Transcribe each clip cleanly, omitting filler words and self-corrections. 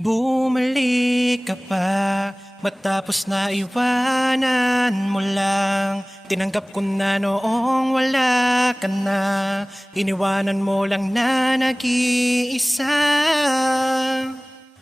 Bumalik ka pa matapos na iwanan mo lang. Tinanggap ko na noong wala ka na. Iniwanan mo lang na nag-iisa.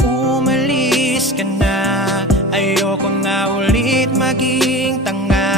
Umalis ka na, ayoko na ulit maging tanga.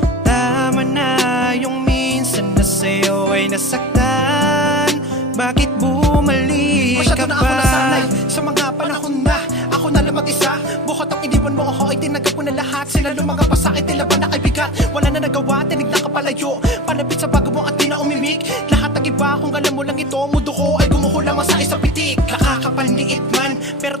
Tama na yung minsan na sa'yo ay nasaktan. Bakit bumalik ka Masyado na pa? ako nasanay sa mga panahon na ako na lang mag-isa. Bukod ang iniwan mo ako ay tinanggap ko na lahat. Sila lumanga pa sa'kin, tila ba na kaibigan? Wala na nagawa, tinig na kapalayo. Palapit sa bago mo at di na umimik. Lahat ng iba, kung alam mo lang ito, mundo ko ay gumuho lamang sa isang pitik. Nakakapalniit man, pero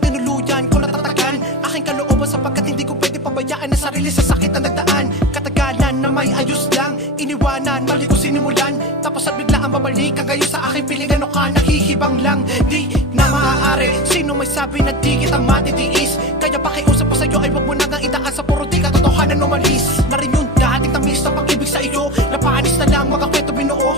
tinuluyan ko natatagan aking kalooban sapagkat hindi ko pwede pabayaan na sarili sa sakit na nagdaan. Katagalan na may ayos lang, iniwanan, mali ko sinimulan. Tapos at bigla ang babalik ka ngayon sa aking piling. Ano ka, nakihibang lang, di na maaari. Sino may sabi na di kita matitiis? Kaya pakiusap pa sa'yo ay wag mo na nga itaan sa puro di katotohanan umalis. Na rin yung dating tamis na pag-ibig sa iyo. Napaanis na lang mga kwento binuo.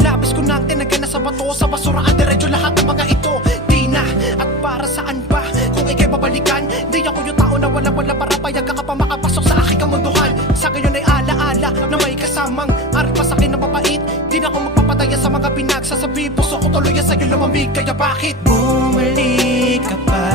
Labis ko nang tinaga na sa bato. Sa basura ang diretso lahat ng mga ito. Di na, at para saan ba? Kung ikay babalikan, di ako yung tao na wala para payag ka pa makapasok sa aking kamunduhan. Sa gayon ay alaala na may kasamang aral pa sa'kin na mapait. Di na ako magpapataya sa mga pinagsasabi. Puso ko tuloy sa'yo lumamig. Kaya bakit bumalik ka pa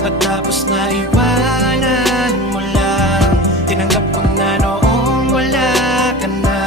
matapos na iwanan mo lang? Tinanggap ko na noong wala ka na.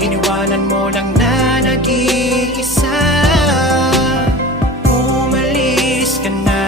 Iniwanan mo lang na nag-iisa. Umalis ka na,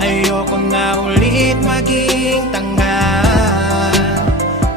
ayoko na ulit maging tanga.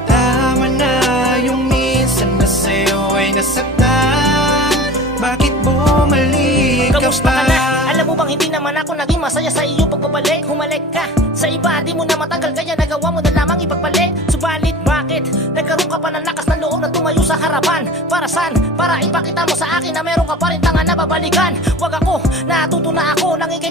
Tama na yung minsan na sa'yo ay nasaktan. Bakit bumalik ka Kamusta pa? ka na? Alam mo bang hindi naman ako naging masaya sa iyo pagbabalik? Humalik ka sa iba, di mo na matanggal kaya nagawa mo na lamang ipagbalik. Subalit bakit? Nagkaroon ka pa ng lakas ng loob na tumayo sa harapan. Para saan? Para ipakita mo sa akin na meron ka pa rin tanga na babalikan. Wag ako, natuto na ako nang ikay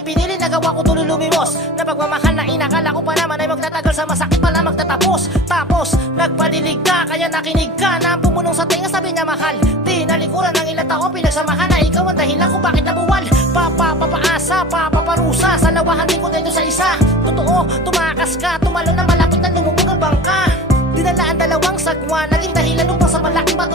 pinili, nagawa ko tuloy lumimos. Na pagmamahal na inakala ko pa naman ay magtatagal sa masakit pala magtatapos. Tapos, nagpadilig ka, kaya nakinig ka na ang bumulong sa tinga sabi niya mahal. Di nalikuran ng ilang taon pinagsamahan na ikaw ang dahilan kung bakit nabuwal. Papaasa, papaparusa sa lawahan din ko dito sa isa. Totoo, tumakas ka, tumalo na malapit na lumubog ang bangka. Dinala ang dalawang sagwa, naging dahilan upang sa malaking bato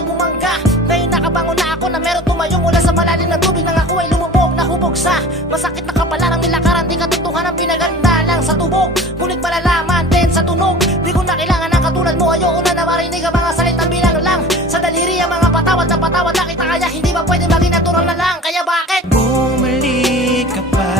bumangga. Ngayon nakabangon na ako na meron tumayo mula sa malalim ng tubig nang ako ay lumubog, nahubog sa masakit na kapalarang nilakaran. Di katotohanan pinaganda lang sa tubog, ngunit malalaman din sa tunog. Di ko na kailangan ng katulad mo, ayoko na marinig ang mga salitang bilang lang. Sa daliri ang mga patawad na patawad na kita, kaya hindi ba pwede maging natural na lang? Kaya bakit? Bumalik ka pa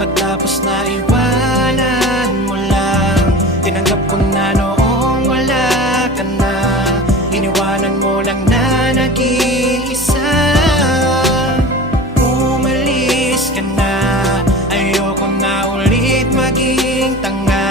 matapos na iwanan mo lang. Tinanggap ko na noong wala ka na. Iniwanan mo lang na nag-iisa. Umalis ka na, ayoko na ulit maging tanga.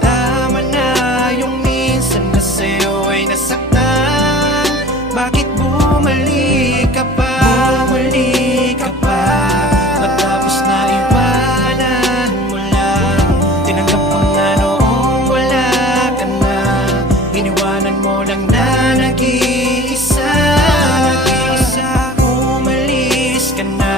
Tama na yung minsan na sa'yo ay nasaktan. Bakit bumalik ka pa? Bumalik ka pa matapos na iwanan mo lang. Tinanggap ko na noong wala ka na. Iniwanan mo lang na nag-iisa. Umalis ka na,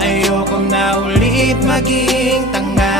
ayoko na ulit maging tanga.